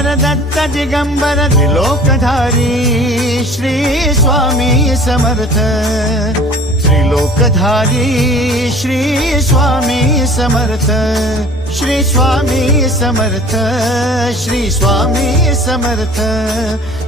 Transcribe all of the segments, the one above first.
Avtar Datta Digambar त्रिलोकधारी Shri Swami Samarth त्रिलोकधारी Shri Swami Samarth Shri Swami Samarth Shri Swami Samarth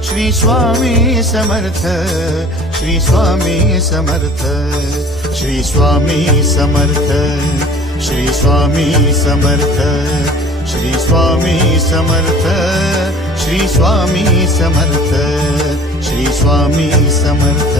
Shri Swami Samarth Shri Swami Samarth Shri Swami Samarth Shri Swami Samarth Shri Swami Samarth Shri Swami Samarth Shri Swami Samarth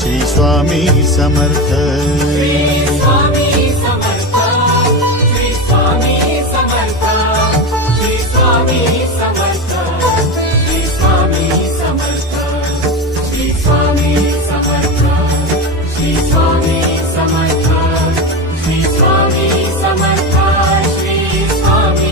Shri Swami Samarth Shri Swami